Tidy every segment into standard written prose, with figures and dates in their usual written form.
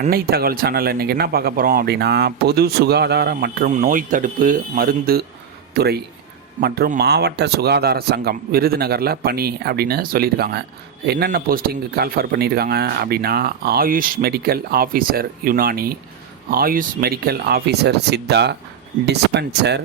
அன்னை தகவல் சேனலில் இன்றைக்கி என்ன பார்க்க போகிறோம் அப்படின்னா, பொது சுகாதார மற்றும் நோய் தடுப்பு மருந்து துறை மற்றும் மாவட்ட சுகாதார சங்கம் விருதுநகரில் பணி அப்படின்னு சொல்லியிருக்காங்க. என்னென்ன போஸ்டிங்கு கால்ஃபர் பண்ணியிருக்காங்க அப்படின்னா, AYUSH medical officer Unani, AYUSH medical officer Siddha, dispenser,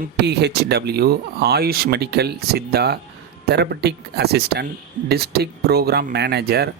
MPHW, AYUSH medical Siddha, therapeutic assistant, district programme manager,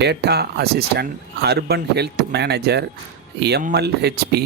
data assistant, urban health manager, MLHP,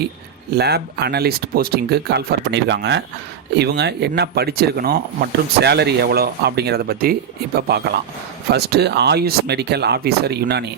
lab analyst போஸ்டிங்க்கு கால்ஃபர் பண்ணியிருக்காங்க. இவங்க என்ன படிச்சிருக்கணும் மற்றும் சேலரி எவ்வளோ அப்படிங்கிறத பற்றி இப்போ பார்க்கலாம். First AYUSH medical officer Unani,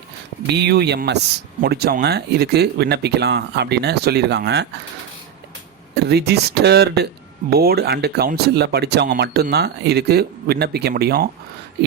BUMS முடித்தவங்க இதுக்கு விண்ணப்பிக்கலாம் அப்படின்னு சொல்லியிருக்காங்க. ரிஜிஸ்டர்டு போர்டு அண்டு கவுன்சிலில் படித்தவங்க மட்டும்தான் இதுக்கு விண்ணப்பிக்க முடியும்.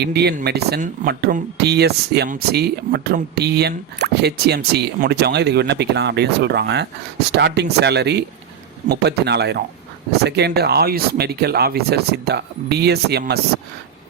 இந்தியன் மெடிசன் மற்றும் டிஎஸ்எம்சி மற்றும் டிஎன்ஹெச்எம்சி முடித்தவங்க இதுக்கு விண்ணப்பிக்கலாம் அப்படின்னு சொல்கிறாங்க. Starting salary 34,000. Second AYUSH medical officer Siddha, BSMS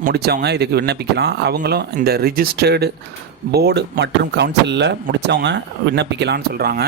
முடித்தவங்க இதுக்கு விண்ணப்பிக்கலாம். அவங்களும் இந்த ரிஜிஸ்டர்டு போர்டு மற்றும் கவுன்சிலில் முடித்தவங்க விண்ணப்பிக்கலான்னு சொல்கிறாங்க.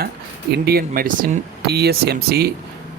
இந்தியன் மெடிசின், டிஎஸ்எம்சி,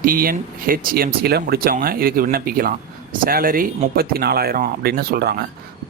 டிஎன்ஹெச்எம்சியில் முடித்தவங்க இதுக்கு விண்ணப்பிக்கலாம். சேலரி 34,000 அப்படின்னு சொல்கிறாங்க.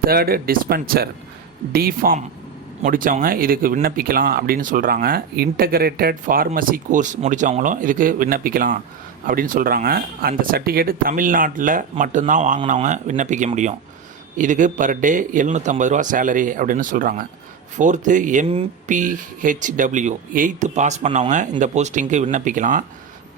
தேர்டு டிஸ்பென்சர், டிஃபார்ம் முடித்தவங்க இதுக்கு விண்ணப்பிக்கலாம் அப்படின்னு சொல்கிறாங்க. இன்டகிரேட்டட் ஃபார்மசி கோர்ஸ் முடித்தவங்களும் இதுக்கு விண்ணப்பிக்கலாம் அப்படின்னு சொல்கிறாங்க. அந்த சர்டிஃபிகேட்டு தமிழ்நாட்டில் மட்டும்தான் வாங்கினவங்க விண்ணப்பிக்க முடியும். இதுக்கு பர் டே 750 ரூபா சேலரி அப்படின்னு சொல்கிறாங்க. ஃபோர்த்து எம்பிஹெச்டபிள்யூ, 8th பாஸ் பண்ணவங்க இந்த போஸ்டிங்க்கு விண்ணப்பிக்கலாம்.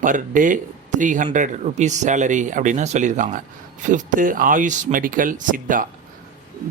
பர் டே 300 ருபீஸ் சேலரி அப்படின்னு சொல்லியிருக்காங்க. Fifth AYUSH medical Siddha,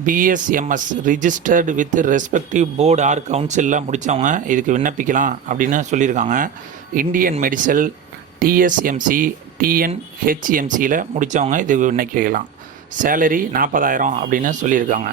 BSMS registered with respective board or கவுன்சிலில் முடித்தவங்க இதுக்கு விண்ணப்பிக்கலாம் அப்படின்னு சொல்லியிருக்காங்க. இந்தியன் மெடிசல், டிஎஸ்எம்சி, டிஎன்ஹெச்எம்சியில் முடித்தவங்க இதுக்கு விண்ணப்பிக்கலாம். சேலரி 40,000 அப்படின்னு சொல்லியிருக்காங்க.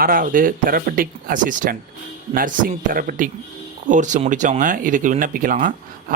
ஆறாவது therapeutic assistant, nursing therapeutic course முடித்தவங்க இதுக்கு விண்ணப்பிக்கலாம்.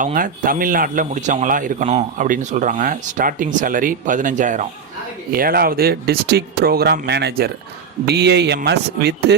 அவங்க தமிழ்நாட்டில் முடித்தவங்களாக இருக்கணும் அப்படின்னு சொல்கிறாங்க. Starting salary 15,000. ஏழாவது district programme manager, BAMS with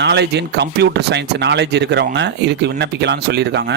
knowledge in computer science knowledge இருக்கிறவங்க இதுக்கு விண்ணப்பிக்கலாம்னு சொல்லியிருக்காங்க.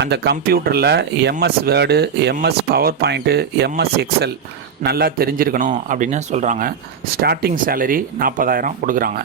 அந்த கம்ப்யூட்டரில் MS Word, MS PowerPoint, MS Excel நல்லா தெரிஞ்சிருக்கணும் அப்படின்னு சொல்கிறாங்க. ஸ்டார்டிங் சேலரி 40,000 கொடுக்குறாங்க.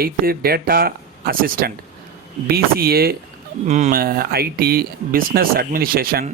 Eighth data assistant, BCA, IT, business administration,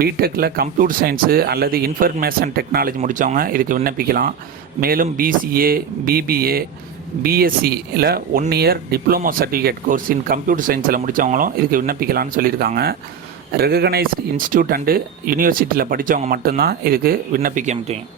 பிடெக்கில் கம்ப்யூட்டர் சயின்ஸு அல்லது இன்ஃபர்மேஷன் டெக்னாலஜி முடித்தவங்க இதுக்கு விண்ணப்பிக்கலாம். மேலும் பிசிஏ, பிபிஏ, பிஎஸ்சியில் 1 year diploma certificate course in computer சயின்ஸில் முடித்தவங்களும் இதுக்கு விண்ணப்பிக்கலாம்னு சொல்லியிருக்காங்க. ரெகனைஸ்டு இன்ஸ்டியூட் அண்டு யூனிவர்சிட்டியில் படித்தவங்க மட்டும்தான் இதுக்கு விண்ணப்பிக்க முடியும்.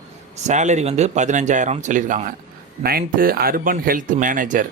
சேலரி 15,000 சொல்லியிருக்காங்க. 9th urban health manager,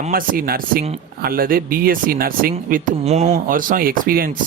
MSc nursing அல்லது பிஎஸ்சி நர்சிங் வித் 3 வருஷம் எக்ஸ்பீரியன்ஸ்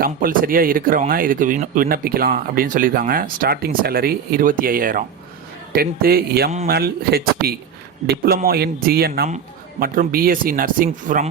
கம்பல்சரியாக இருக்கிறவங்க இதுக்கு விண்ணப்பிக்கலாம் அப்படின்னு சொல்லியிருக்காங்க. Starting salary 25,000. 10th MLHP, diploma in GNM மற்றும் பிஎஸ்சி நர்சிங் ஃப்ரம்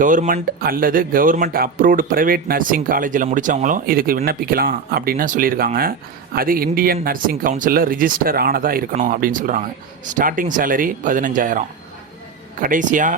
கவர்மெண்ட் அல்லது கவர்மெண்ட் அப்ரூவ்டு ப்ரைவேட் நர்சிங் காலேஜில் முடித்தவங்களும் இதுக்கு விண்ணப்பிக்கலாம் அப்படின்னு சொல்லியிருக்காங்க. அது இந்தியன் நர்சிங் கவுன்சிலில் ரிஜிஸ்டர் ஆனதாக இருக்கணும் அப்படின்னு சொல்கிறாங்க. Starting salary 15,000. கடைசியாக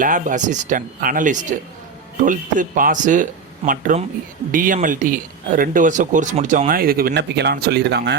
lab assistant analyst, 12th pass மற்றும் டிஎம்எல்டி 2 வருஷம் கோர்ஸ் முடித்தவங்க இதுக்கு விண்ணப்பிக்கலாம்னு சொல்லியிருக்காங்க.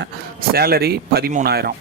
சேலரி 13,000.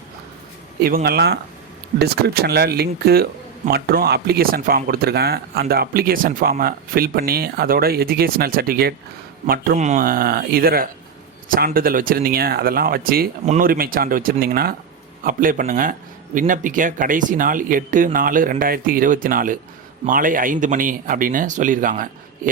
இவங்கெல்லாம் டிஸ்கிரிப்ஷனில் லிங்க்கு மற்றும் அப்ளிகேஷன் ஃபார்ம் கொடுத்துருக்கேன். அந்த அப்ளிகேஷன் ஃபார்மை ஃபில் பண்ணி அதோட எஜுகேஷ்னல் சர்டிஃபிகேட் மற்றும் இதர சான்றிதழ் வச்சுருந்தீங்க அதெல்லாம் வச்சு முன்னுரிமை சான்று வச்சுருந்தீங்கன்னா அப்ளை பண்ணுங்கள். விண்ணப்பிக்க கடைசி நாள் 8/4/2024 மாலை 5 மணி அப்படின்னு சொல்லியிருக்காங்க.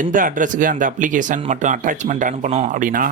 எந்த அட்ரஸுக்கு அந்த அப்ளிகேஷன் மற்றும் அட்டாச்மெண்ட் அனுப்பணும் அப்படின்னா,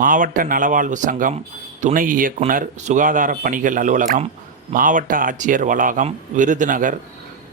மாவட்ட நலவாழ்வு சங்கம், துணை இயக்குனர், சுகாதார பணிகள் அலுவலகம், மாவட்ட ஆட்சியர் வளாகம், விருதுநகர்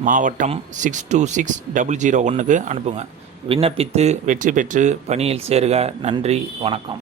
மாவட்டம் 626001க்கு அனுப்புங்க. விண்ணப்பித்து வெற்றி பெற்று பணியில் சேருக. நன்றி, வணக்கம்.